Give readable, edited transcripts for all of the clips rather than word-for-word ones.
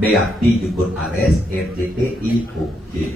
Beati Jukut Ares RCTI oke.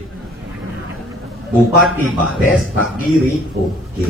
Bupati Bares Pak Giri oke.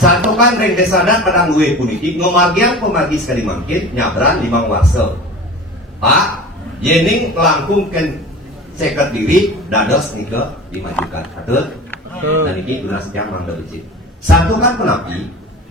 Satukan ring desana padang luwe puniki ngomagian pemagi sekali mangkin nyabran limang warsa. Pak yening langkungkan seket diri dados nika dimajukan. Atur. Dan ini durasi yang mangga becik. Satukan penapi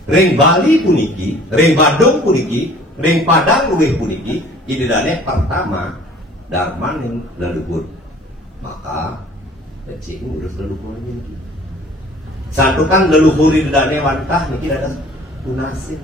ring Bali puniki, ring Badung puniki, ring Padang luweh puniki, idedane pertama darmaning leluhur. Maka becik ngurus leluhurnya niki. Satukan leluhur idedane wantah niki dados tunasih.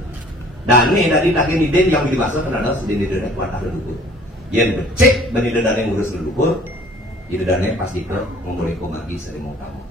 Dane dari takin ide yang dibahas kan dados idedane wantah leluhur. Yen becik bani idedane ngurus leluhur, idedane pasti ke ngomori komagi sering mau kamu.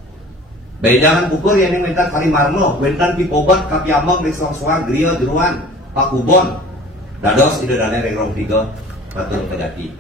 Jangan pukur yang minta kali marno, wentan pipobat kapiamong risong suang griya jeruan pakubon dados idedane rengrong tiga batul kejati.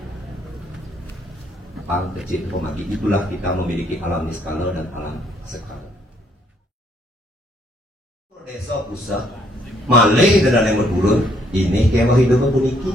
Pang kecil pemagi itulah kita memiliki alam niskala dan alam sekala. Desa pusat malih idedane berdulur ini kayak mau hidup puniki.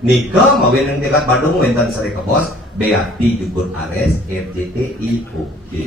Nika mawen yang dekat Bandung wentan sare kebos Beati Jukut Ares RCTI oke.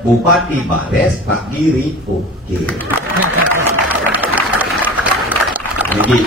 Bupati Bares Pak Giri oke. Jadi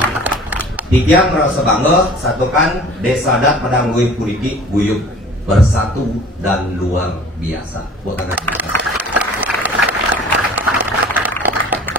tiga merasa bangga satukan desa adat Padang Luwih puniki guyup bersatu dan luar biasa. Buat anak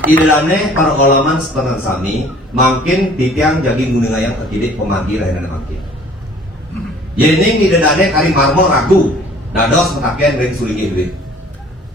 idalane para ulama setenan sami makin titiang jadi gunungayang ketidik pemagi layanan makin. Yening idalane kari marmo ragu dados metaken ring sulingi duit.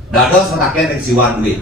Dados metaken ring siwan duit.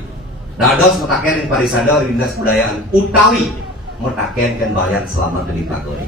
Dados metaken ring parisada ring dinas budayaan utawi metaken kan bayan selamat dari pagori.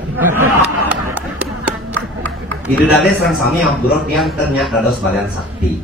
Idalane serang sami abdurrah tiang ternyata dados balian sakti.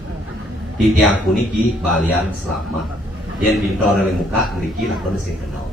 Titiang puniki balian selamat. Yang pintu dari muka meriki lakon sing kenal.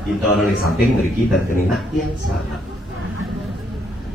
Pintu dari samping meriki dan kenina yang selamat.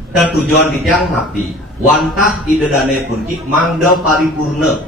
Dan tujuan titiang napi wantah idedane punki mangda paripurna.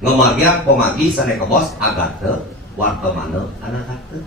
Ngomagian pemagi sane kebos agate warta mana anak kate.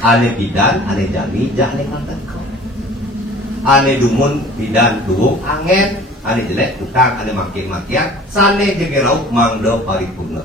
Ane bidan, ane jani, jane kanten. Ane dumun bidan tuung angen, ane jelek tukang, ane makin-makian, sane jegerau mangda paripurna.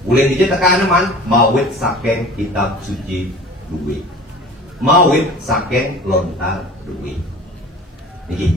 Ulin hiji tekan man mawit saking kitab suci duwe. Mawit saking lontar duwe. Niki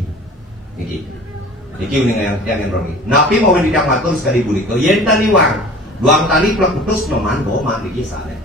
uning yang rongi. Napi mawit didang matur sekali buliko yen tani wang. Luang tali plak putus noman boman niki sane.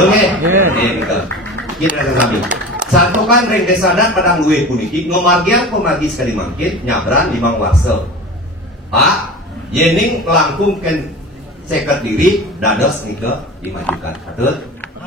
Oke. Kita sami. Satukan ring desana Padang Luwih puniki ngomagian pemagi sekali mangkin nyabran limang warsa. Pak yening langkungkeun seket diri dados nika dimajukan. Betul?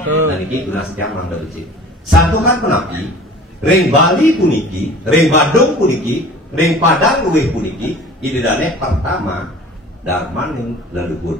Dan ini durasi yang mangga becik. Satukan penapi ring Bali puniki, ring Badung puniki, ring Padang luwih puniki idedane pertama darmaning leluhur.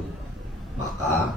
Maka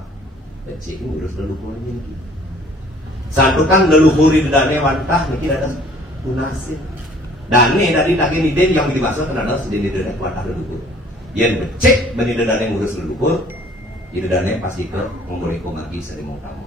becik ngurus leluhurnya niki. Satukan leluhur idedane wantah niki dados tunasih. Dane dari takin ide yang dibahas kan dados idedane wantah leluhur. Yen becik bani idedane ngurus leluhur idedane pasti ke ngomori komagi sering mau kamu.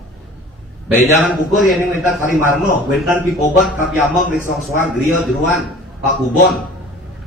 Jangan pukur yang minta kali marno, wentan pipobat kapiamong risong suang griya jeruan pakubon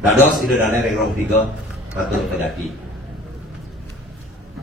dados idedane rengrong tiga batul kejati.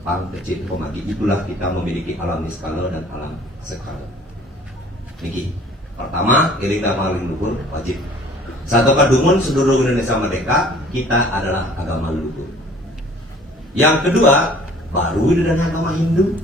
Pang kecil komagi itulah kita memiliki alam niskala dan alam sekala. Niki pertama iring agama leluhur wajib. Satu kadumun seluruh Indonesia merdeka kita adalah agama leluhur. Yang kedua baru dan agama Hindu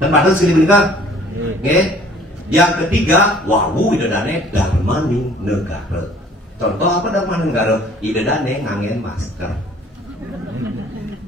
dan padahal sekali menikah. Yang ketiga wawu idedane darmaning negara. Contoh apa darmaning negara? Idedane ngangen masker.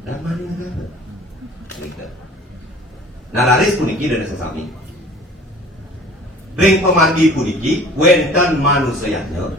Darmaning negara. Nararis puniki dan sesami. Ring pemagi puniki wenten manusayanya.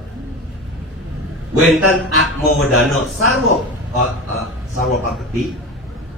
Wenten atmawedana sarwa paketi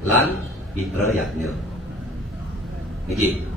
lan pitra yaknya. Niki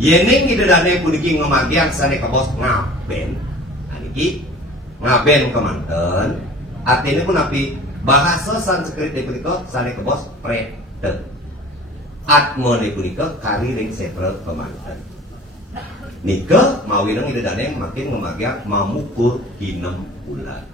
yening idedane puniki ngomagian sane kebos ngaben. Niki ngaben kemanten artine pun api bahasa Sanskrit punika sane kebos prete. Atmone punika kari ring sepra kemanten. Nika mawinang ida dane makin ngemagiak mamukul 6 bulan.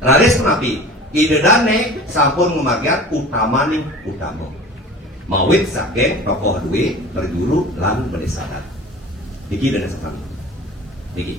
Raris menapi ida dane sampun ngemagiak utama. Mawit saking tokoh duit terjuru lan berdesadat. Niki dana sakami. Niki.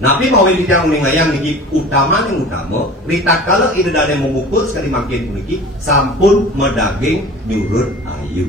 Napi mawit ditang ningayang niki utama, rita kalau ida dane memukul sekali makin niki sampun medaging nyurut ayu.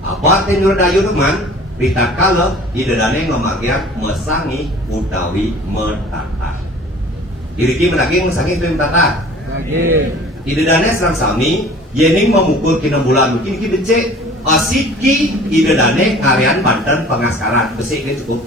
Apa arti nyurut ayu teman? Rita kalau ida dane ngemagiak mesangi utawi metata. Iriki medaging mesangi utawi metata. Ida dane serang sami yening memukul 6 bulan mungkin iki becek asiki ida dane karyan Banten pengaskaran besi ini cukup.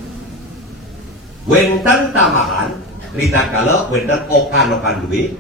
Wenten tamahan rita kalau wenten okan duit,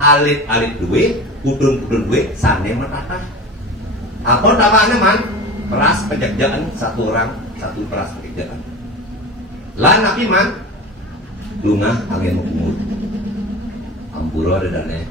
alit duit, kudun duit sane metata. Apa tamahannya man? Peras penjagaan satu orang satu peras penjagaan. Lan napi man lunga angin umur. Ampuro ada dane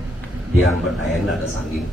yang bertayan ada sangging.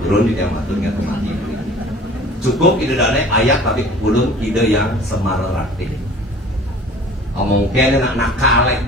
Turun di tiang matur nggak mati. Cukup ide dane ayat tapi belum ide yang semarerati. Omong kene nak nakalek.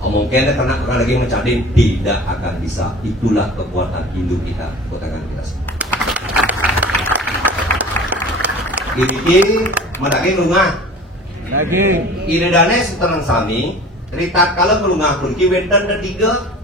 Omong kene kena lagi mencari tidak akan bisa. Itulah kekuatan hidup kita, kekuatan kita semua. Ini medaging lunga. Daging. Ide dane setenang sami. Rita kalau melungah pun kiwenten ketiga.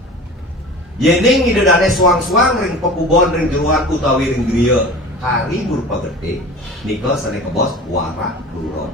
Yening ide dane suang-suang ring pekubon ring jeruan utawi ring griya. Kari berupa gede. Nika sane kebos warak buron.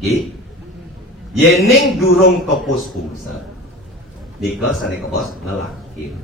Ki. Yening durung kepus pungsa. Nika sane kebos ngelakin.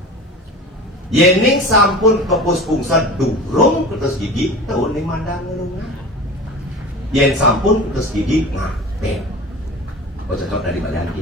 Yening sampun kepus pungsa durung putus gigi tahun ni mandang ngelunga. Yen sampun putus gigi ngapen. Kok cocok dari balian ki.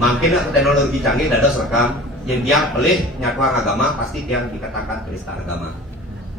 Makin teknologi canggih dados rekam yang tiang pelih nyakuang agama pasti tiang dikatakan penista agama.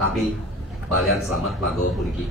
Tapi balian selamat lagu puniki.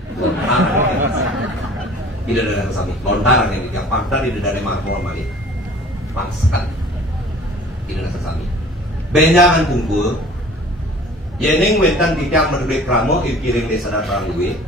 Tidak ada yang sami lontaran yang tiang pantar tidak ada makhluk mali. Pangskat. Tidak ada sami. Benjangan kumpul. Yening wentan di tiang merdek kramo ikiring desa datang duit.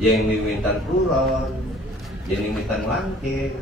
Yang mintan puron, yang mintan langkir,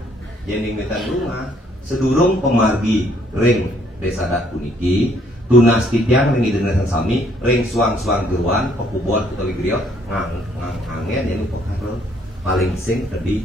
yang mintan bunga, sedurung pemargi ring desa dak puniki, tunas titiang ring idenasan sami, ring suang-suang geruan, pekubon utawi griya ngang angin yang pokaro paling sing tadi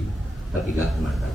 ketiga mata.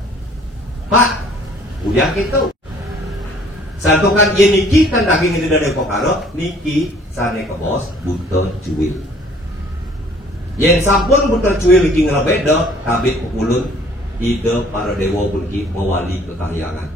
Pak, udah gitu. Satu kan ye niki kan daging ini dari pokaro, niki sane kebos butuh cuil. Yang sampun puter cuil iki ngelebeda kabit pukulun ide para dewa pulki mewali kekahyangan.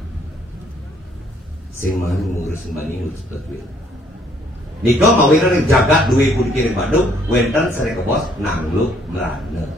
Sing mani ngurus sembani ngurus cuil. Nika mawira jagat duwe pulki ring Bandung wenten sare kebos nangluk merana.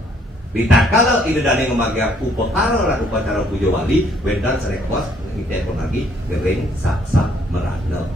Rita kalau ide dane ngemagia upakara lan upacara puja wali wenten sare kebos ngite pemagi gering sak-sak merana.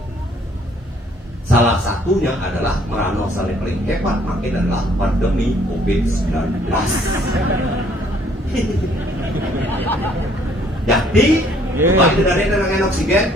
Salah satunya adalah merano saling paling hebat makin adalah pandemi COVID-19. Jadi, upah itu dari dengan oksigen,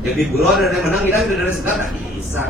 jadi buruh dari menang kita itu dari segar tak bisa.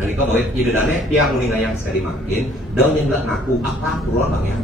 Dari kau bawa ide dane tiang meningayang sekali makin, daun yang nggak ngaku apa buruh bang ya.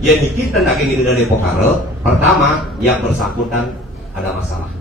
Ya dikit tentang ide dari pokaro. Pertama, yang bersangkutan ada masalah.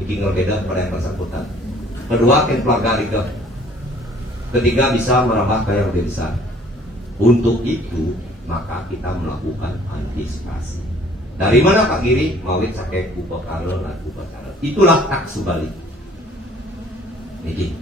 Ini berbeda pada yang bersangkutan. Kedua, pelanggar itu. Ketiga, bisa merambah ke yang lebih besar. Untuk itu, maka kita melakukan antisipasi. Dari mana Pak Giri? Mawit sakit upakaro dan upacara. Itulah tak subali. Niki,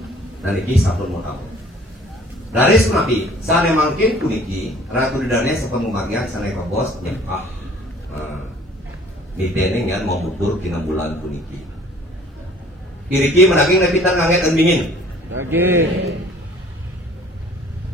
dan niki sampun mau tahu. Dari senapi, sana mungkin kuniki, ratu didane sepemu magian sana kebos nyepak. Nitene yang mau butur kina bulan kuniki. Kiriki menaging nepitan nganget endingin. Daging.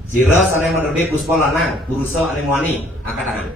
Sira sana menerbe puspa lanang, burusa aning wani, angkat tangan.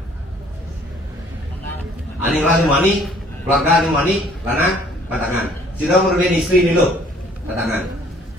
Aning wani, keluarga aning wani, lanang, angkat tangan. Sira menerbe istri dulu, angkat tangan.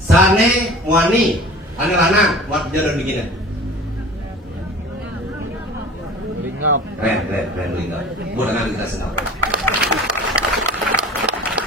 Sane wani, aning lanang, buat jodoh begini. Lingap. Keren lingap. Buat dengan kita senang.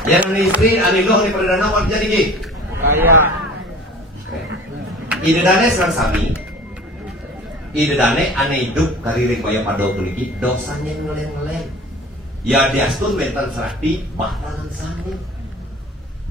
Yang istri aniloh ni perdana wan jadi ki. Kaya. Ide dane serang sami. Ide dane ane hidup karirik kaya padau puniki dosanya ngeleng-ngeleng. Ya diastun mental serati batalan sami.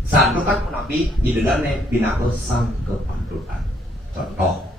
Sandu kan menapi ide dane pinako sang kepandutan. Contoh,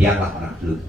tianglah anak dulu.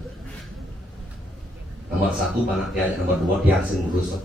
Nomor 1 anak dia, nomor 2 tiang sing ngurus.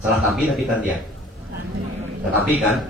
Salah tapi kan dia. Tetapi kan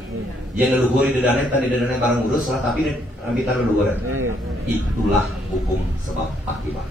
yang leluhur ide dane tan ide dane barang ngurus salah tapi kita leluhur. Itulah hukum sebab akibat.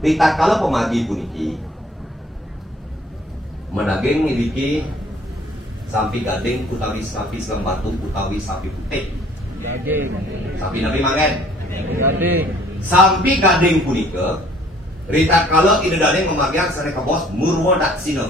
Kita kalau pemagi puniki menaging miliki sapi gading utawi sapi selembatu utawi sapi putih. Gading. Sapi nabi mangen. Gading. Sapi gading punika rita kalau ide dane memagian sare ke bos murwa daksina.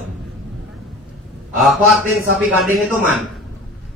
Apa artin sapi gading itu man?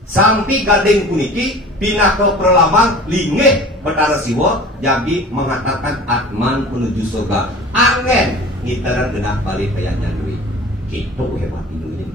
Sapi gading puniki pinaka perlaman lingeh betara siwa jadi mengatakan atman menuju surga. Angen ngitaran genah balik kayaknya duit. Itu hebat ini.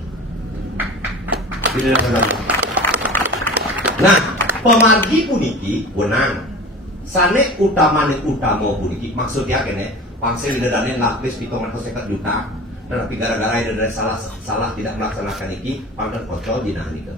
Nah, pemargi puniki wenang. Sane utama puniki maksudnya kene pangsil ide-dane lapis 750 juta. Tetapi gara-gara ide-dane salah tidak melaksanakan iki pangkat kocok dina nike.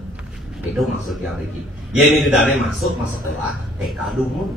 Itu maksudnya iki. Ya ini ide-dane masuk setelah TK dulu.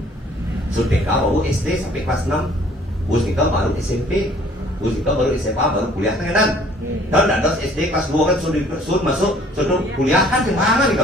So TK baru SD sampai kelas 6. Bus nikah baru SMP. Bus nikah baru SMA baru kuliah kan. Dan dados SD kelas 2 kan sudah masuk sudah kuliah kan gimana nih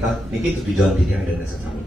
kan? Niki tujuan dia yang ada sesama.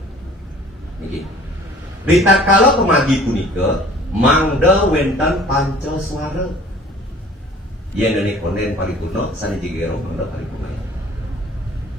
Niki. Berita kalau pemagi punika mangda wenten pancaswara. Yen dene konen paripurna sanijigero mangda paripurna.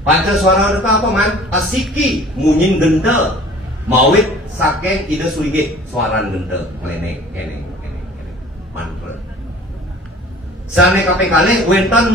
Pancaswara itu apa man? Asiki munyin genda mawit saking ide sulige suaran genda meneng keneng mantra. Sane kapekale wenten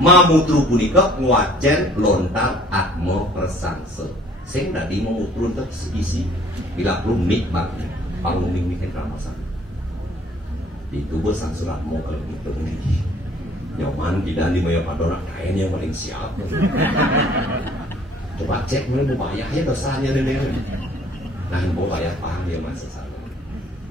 mamutru punika wajen lontar atmo persangse sing dadi mamutru untuk seisi bila perlu nikmat panguming-ming ramasan di tubuh sang surat mau kalau gitu nyaman tidak di maya padona kayaknya yang paling siap. Coba cek mulai bayarnya dosanya nih. Nah mau bayar paham dia masa sana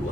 2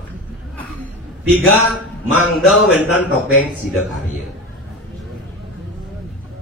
3 mangda wenten topeng sida karya.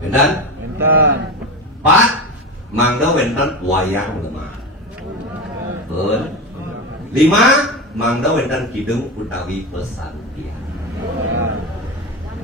Wenten? Wenten. 4 mangda wenten wayang lemah. 5 mangda wenten kidung utawi pesantian.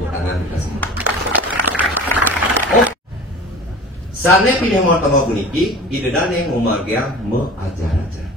Tangan dikasih. Oh, sane pilih mau tengok puniki, ide dane ngumargia mengajar-ajar.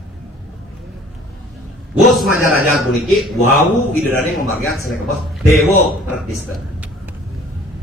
Bos majar-ajar puniki, wow ide dane ngumargia sane ke bos dewo artista.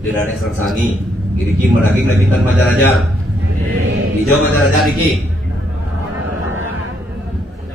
Ide dane serang-sangi, iriki meraging lebitan majar-ajar. Hijau majar-ajar iki.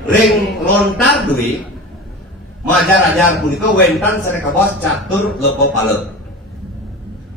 Ring lontar duit. Majar-ajar punika wentan sare ka bos catur lepo pale.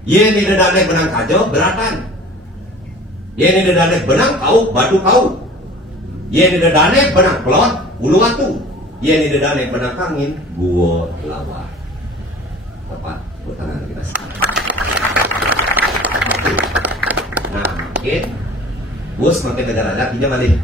Yen ide dane benang kajo beratan. Yen ide dane benang kau batu kau. Yen ide dane benang pelot ulu watu. Yen ide dane benang kangin gua lawa. Tepat tangan kita sekarang. Nah, oke. Bos makin negara-negara pinjam balik.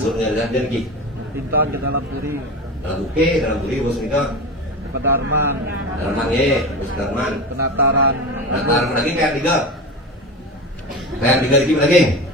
Suruh dan ki. Tintan ke dalam puri. Dalam bukti bos nikah Pedarman ye bos Darman Penataran lagi kayak 3 dikit lagi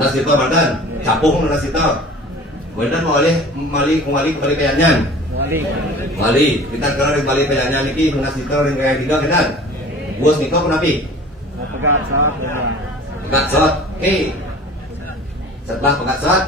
Nasito mantan capung Nasito kemudian mali kayanyan wali kita sekarang di mali kayanyan ini Nasito yang kayak 3 kan bos nikah kenapa pegat saat setelah pegat saat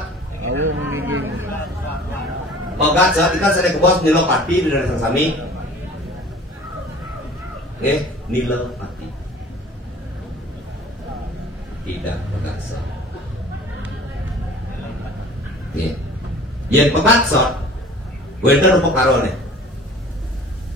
Pogat saat ikan saya ke bos nilo pati dari sang sami. Nilo pati. Tidak pogat saat. Yen pogat saat. Wenda rupa karone.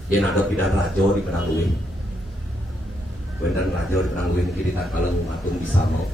Yen ada pidan rajo di penangguin. Wenda rajo di penangguin kiri tak kalau ngatung bisa mau.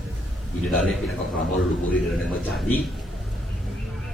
Ide dane pindah ke Pramol lupuri dane mau jadi.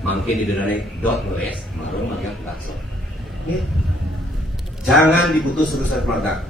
Mungkin di dalam dot nulis, malu magang takso. Ya. Jangan diputus urusan keluarga.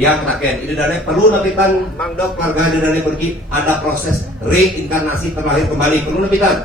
Yang terakhir, ini dana perlu napitan mangdok keluarga dana pergi ada proses reinkarnasi terlahir kembali perlu napitan.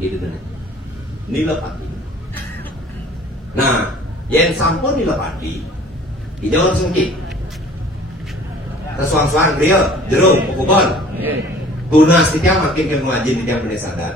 Itu dana. Nila pati. Nah, yang sampun nila pati, hijau langsung ki. Kesuang-suang dia, jeruk, pokokon. Tunas tiap makin ke ngajin tiap bener sadar.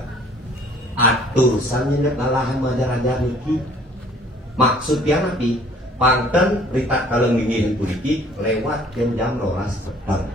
Aturusan nyenek lalahan majar-ajar niki. Maksud dia nabi, pangten rita kalau ngingin politik lewat jam-jam rolas petang.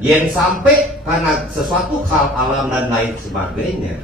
Yang sampai karena sesuatu hal alam dan lain sebagainya,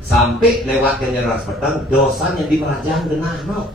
sampai lewat jam rolas petang, dosa yang di kerajaan genah no,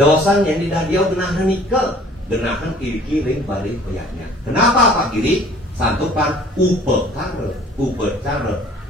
dosa yang di dadio genah nikel. Genakan kiri-kiri balik peyaknya. Kenapa Pak Kiri? Santukan upecara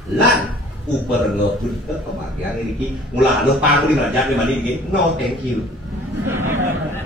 lan uperengok ke kebahagiaan ini. Mula lu paku di kerajaan di mana ini? No thank you.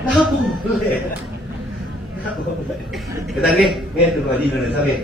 Nah boleh. Kita nih tuh lagi Indonesia nih.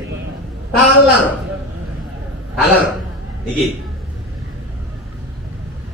Talar, niki.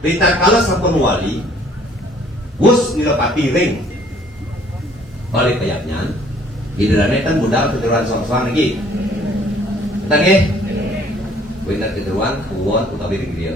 Berita kalau sampun wali, wus nilapati ring. Balik payaknya, hidurannya kan modal keteruan soang-soang lagi. Kita nih, benar keteruan, kuwon utawi ring dia.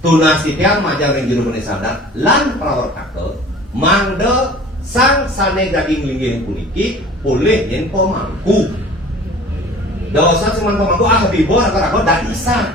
Tunasipnya majang ring juru sadar, lan pelawar kakek, mangde sang sane daging linggih puniki, boleh yen pemangku. Dosa cuma pemangku, bibo aku dak bisa.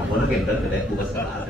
Apa nak kentut kita buka salah.